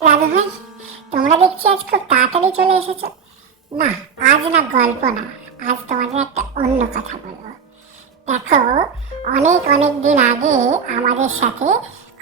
দাদু ভাই, তোমরা দেখছি আজ খুব তাড়াতাড়ি চলে এসেছো। না, আজ না গল্প না, আজ তোমাদের একটা অন্য কথা বলবো। দেখো, অনেক অনেক দিন আগে আমাদের সাথে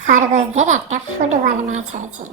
খরগোশদের একটা ফুটবল ম্যাচ হয়েছিল।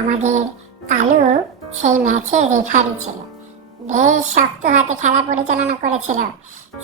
আমাদের কালু সেই ম্যাচে রেফারি ছিল। বেশ শক্ত হাতে খেলা পরিচালনা করেছিল।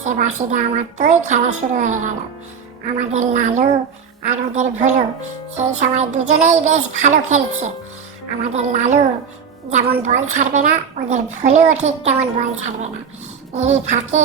সে বাঁশিটা মাত্রই খেলা শুরু হয়ে গেল। আমাদের লালু আর ওদের ভুলু সেই সময় দুজনেই বেশ ভালো খেলছে। আমাদের লালু যেমন বল ছাড়বে না, ওদের ভুলুও ঠিক তেমন বল ছাড়বে না। এই ফাঁকে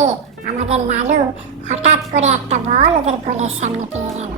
আমাদের লালু হঠাৎ করে একটা বল ওদের গোলের সামনে পেয়ে গেল।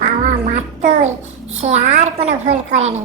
পাওয়া মাত্রই সে আর কোনো ভুল করেনি।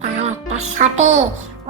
তার একটা শটে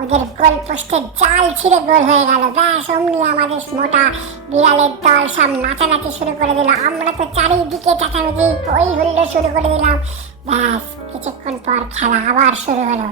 ওদের গোল পোস্টের জাল ছিঁড়ে গোল হয়ে গেল। ব্যাস, অমনি আমাদের মোটা বিড়ালের দল সব নাচানাচি শুরু করে দিল। আমরা তো চারিদিকে চেঁচামেচি ওই হুল্লো শুরু করে দিলাম। ব্যাস, কিছুক্ষণ পর খেলা আবার শুরু হলো।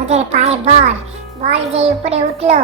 ওদের পায়ে বল, বল যেই উপরে উঠলো,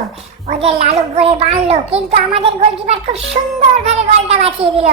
ওদের লালু গোলে বাঁধলো, কিন্তু আমাদের গোলকিপার খুব সুন্দরভাবে বলটা বাঁচিয়ে দিল।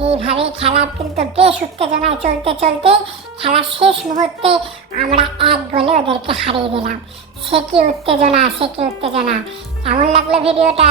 এইভাবে খেলা কিন্তু বেশ উত্তেজনায় চলতে চলতে খেলার শেষ মুহূর্তে আমরা এক গোলে ওদেরকে হারিয়ে দিলাম। সে কি উত্তেজনা, সে কি উত্তেজনা! কেমন লাগলো ভিডিওটা?